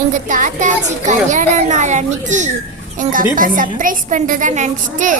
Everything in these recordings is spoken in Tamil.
எங்க தாத்தாச்சி கல்யாண நாள் அன்னைக்கு எங்க அப்பா சர்ப்ரைஸ் பண்றதா நினைச்சிட்டு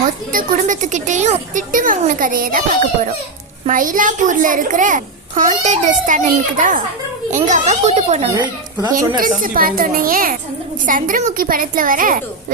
மொத்த குடும்பத்துக்கிட்டையும் திட்டு வாங்கின கதையை தான் பார்க்க போறோம். மயிலாப்பூர்ல இருக்கிற ஹாண்டட் ரெஸ்டாரண்ட்டுக்கு தான் எங்க அப்பா கூட்டு போனாங்க. என்ட்ரன்ஸ் பார்த்தோன்னே சந்திரமுகி படத்துல வர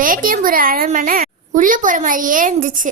வேட்டியம்புர அரண்மனை உள்ள போற மாதிரியே இருந்துச்சு.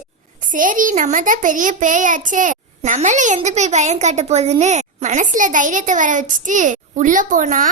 சரி, நம்ம தான் பெரிய பேயாச்சே, நம்மள எந்த பேய் பயம் காட்ட போகுதுன்னு மனசுல தைரியத்தை வர வச்சுட்டு உள்ள போனா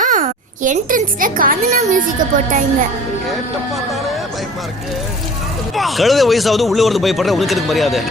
என்ட்ரன்ஸ்ல காந்தனா மியூசிக்க போட்டாங்க. கழுத வயசாவது உள்ள வரது பயப்படுற உனக்கு எதுக்கு மரியாதை?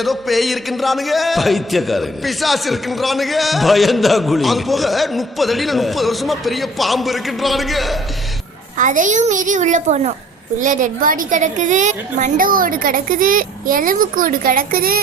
ஏதோ பேய் இருக்கின்றானுங்க, பைத்தியக்காரங்க, பிசாசு இருக்கின்றானுங்க, பயந்தா குழி. அது போக 30 அடியில 30 வருஷமா பெரிய பாம்பு இருக்கின்றானுங்க. அதையும் மீறி உள்ள போனோம். உள்ள டெட் பாடி கிடக்குது, மண்டவோடு கிடக்குது, எலும்பு கூடு கிடக்குது,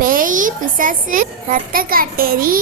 பேய், பிசாசு, ரத்த காட்டேரி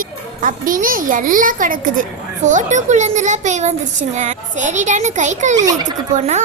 அப்படின்னு எல்லாம் கிடக்குது. போட்டோக்குள்ள இருந்துலாம் பேய் வந்துருச்சுங்க. சரிடான்னு கை கழுவியத்துக்கு போனா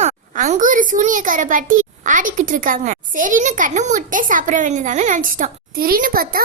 அங்க ஒரு சூனியக்கார பாட்டி ஆடிக்கிட்டு இருக்காங்க. சரின்னு கண்ணை மூட்டே சாப்பிட வேண்டியதானு நினைச்சிட்டோம். திடீர்னு பார்த்தா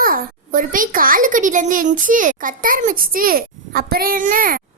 ஒரு பேய் காலு கடியில இருந்து எழுந்துச்சு கத்த ஆரம்பிச்சிட்டு. அப்புறம் என்ன,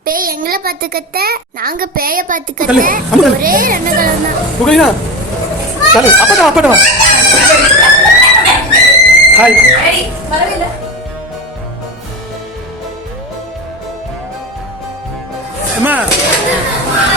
பேய் எங்களை பார்த்து கத்த, நாங்க பேய பார்த்து கத்த, ஒரே ரணகலம் தான்.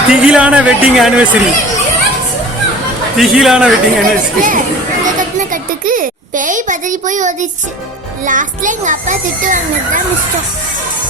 திகிலான வெட்டிங் ஆனிவர்சரி, திகிலான வெட்டிங் ஆனிவர்சரி. கட்டின கட்டுக்கு பேய் பதறி போய் ஓதிச்சு. லாஸ்ட்ல எங்க அப்பா திட்டு வாங்கினதுதான் மிச்சம்.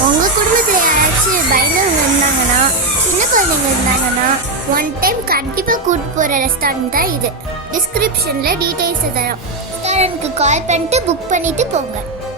உங்க குடும்பத்துல யாராச்சும் பயந்தவங்க இருந்தாங்கன்னா, சின்ன குழந்தைங்க இருந்தாங்கன்னா ஒன் டைம் கண்டிப்பா கூட்டு போற ரெஸ்டாரண்ட் தான் இது. டிஸ்கிரிப்ஷன்ல டீடைல்ஸ் தரோம். ரெஸ்டாரண்ட்க்கு கால் பண்ணிட்டு புக் பண்ணிட்டு போங்க.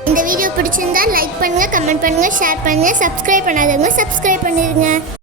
இந்த வீடியோ பிடிச்சிருந்தா லைக் பண்ணுங்க, கமெண்ட் பண்ணுங்க, ஷேர் பண்ணுங்க. சப்ஸ்கிரைப் பண்ணாதவங்க சப்ஸ்கிரைப் பண்ணிருங்க.